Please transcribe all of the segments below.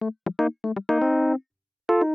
Hey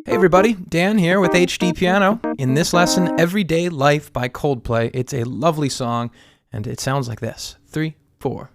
everybody, Dan here with HDpiano. In this lesson, Everyday Life by Coldplay. It's a lovely song, and it sounds like this. 3, 4.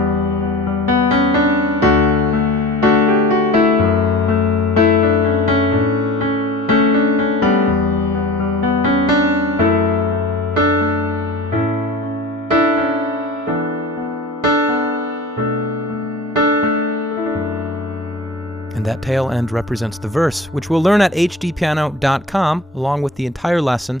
And that tail end represents the verse, which we'll learn at HDpiano.com along with the entire lesson.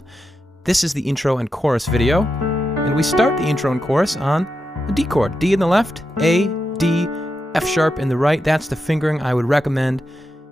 This is the intro and chorus video, and we start the intro and chorus on a D chord. D in the left, A, D, F sharp in the right. That's the fingering I would recommend,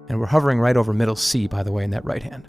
and we're hovering right over middle C, by the way, in that right hand.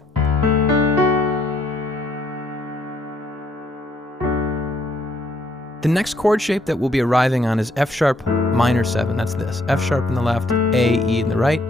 The next chord shape that we'll be arriving on is F sharp minor 7. That's this. F sharp in the left, A, E in the right.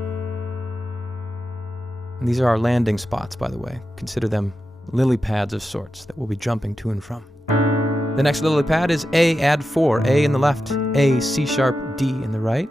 And these are our landing spots, by the way. Consider them lily pads of sorts that we'll be jumping to and from. The next lily pad is A, add 4. A in the left, A, C sharp, D in the right.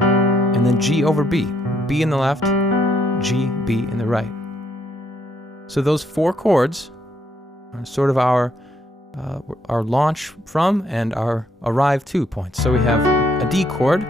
And then G over B. B in the left, G, B in the right. So those 4 chords are sort of our launch from and our arrive to points. So we have a D chord,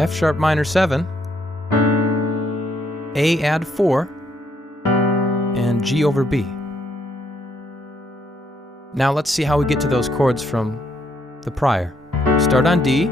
F sharp minor 7, A add 4, and G over B. Now let's see how we get to those chords from the prior. Start on D.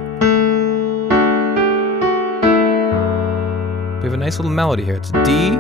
We have a nice little melody here. It's D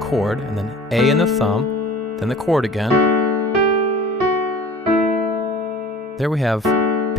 chord, and then A in the thumb, then the chord again. There we have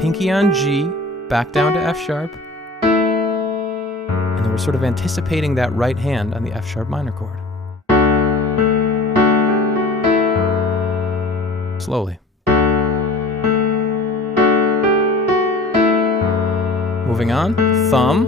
pinky on G, back down to F sharp, and then we're sort of anticipating that right hand on the F sharp minor chord. Slowly. Moving on, thumb.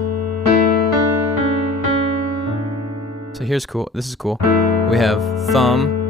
So here's cool. This is cool. We have thumb.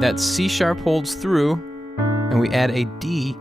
That C sharp holds through, and we add a D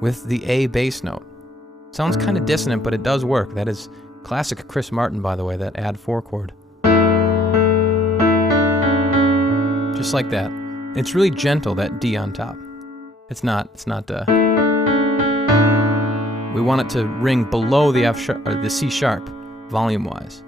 with the A bass note. Sounds kind of dissonant, but it does work. That is classic Chris Martin, by the way, that add 4 chord. Just like that. It's really gentle, that D on top. It's not, we want it to ring below the F sharp, or the C sharp, volume-wise.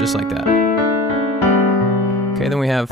Just like that. Okay, then we have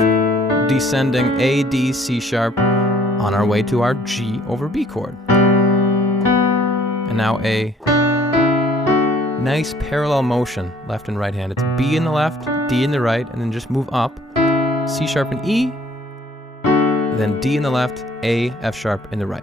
descending A, D, C sharp on our way to our G over B chord. And now a nice parallel motion, left and right hand. It's B in the left, D in the right, and then just move up. C sharp and E, then D in the left, A, F sharp in the right.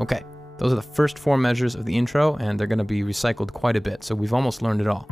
Okay, those are the first 4 measures of the intro, and they're going to be recycled quite a bit, so we've almost learned it all.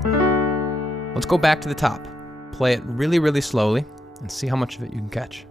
Let's go back to the top. Play it really, really slowly and see how much of it you can catch.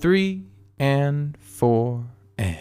3 and 4 and.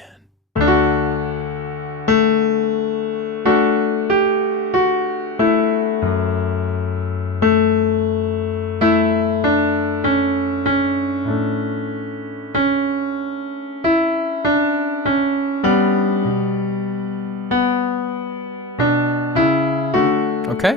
Okay,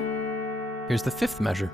here's the 5th measure.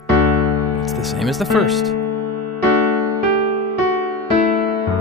It's the same as the first.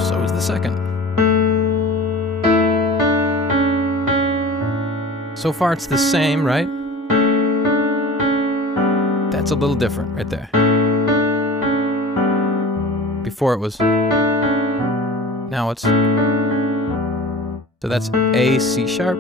So is the second. So far it's the same, right? That's a little different right there. Before it was. Now it's. So that's A, C sharp,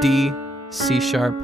D, C sharp.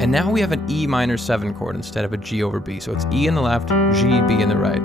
And now we have an E minor 7 chord instead of a G over B. So it's E in the left, G, B in the right.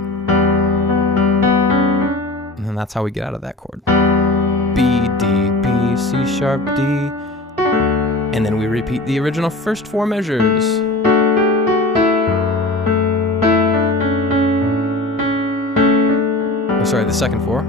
And then that's how we get out of that chord. B, D, B, C sharp, D. And then we repeat the original first 4 measures. Oh, sorry, the second 4.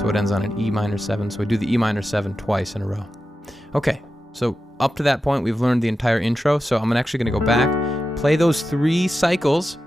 So it ends on an E minor 7. So we do the E minor 7 twice in a row. Okay, so up to that point, we've learned the entire intro, so I'm actually going to go back, play those 3 cycles.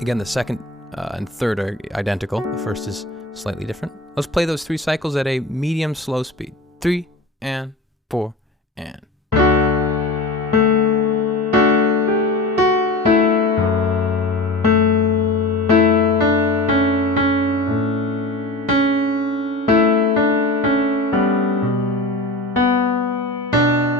Again, the second and third are identical. The first is slightly different. Let's play those 3 cycles at a medium slow speed. 3 and 4 and.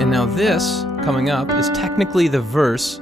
And now this, coming up, is technically the verse,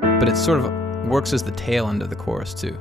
but it sort of works as the tail end of the chorus, too.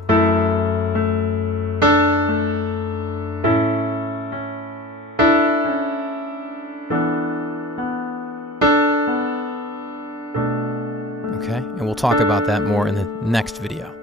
Okay, and we'll talk about that more in the next video,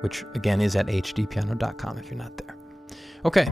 which, again, is at HDpiano.com if you're not there. Okay,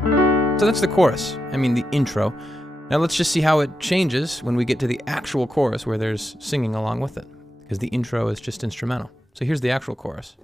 so that's the chorus, the intro. Now let's just see how it changes when we get to the actual chorus where there's singing along with it, because the intro is just instrumental. So here's the actual chorus.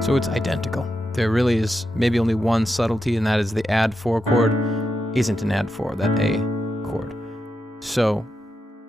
So it's identical. There really is maybe only one subtlety, and that is the add 4 chord isn't an add 4, that A chord. So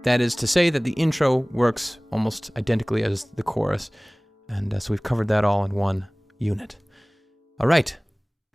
that is to say that the intro works almost identically as the chorus, and so we've covered that all in one unit. All right,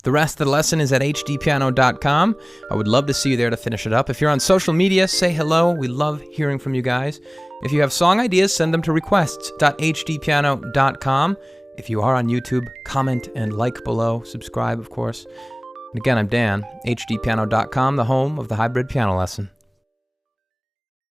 the rest of the lesson is at HDpiano.com. I would love to see you there to finish it up. If you're on social media, say hello. We love hearing from you guys. If you have song ideas, send them to requests.hdpiano.com. If you are on YouTube, comment and like below. Subscribe, of course. And again, I'm Dan, HDpiano.com, the home of the hybrid piano lesson.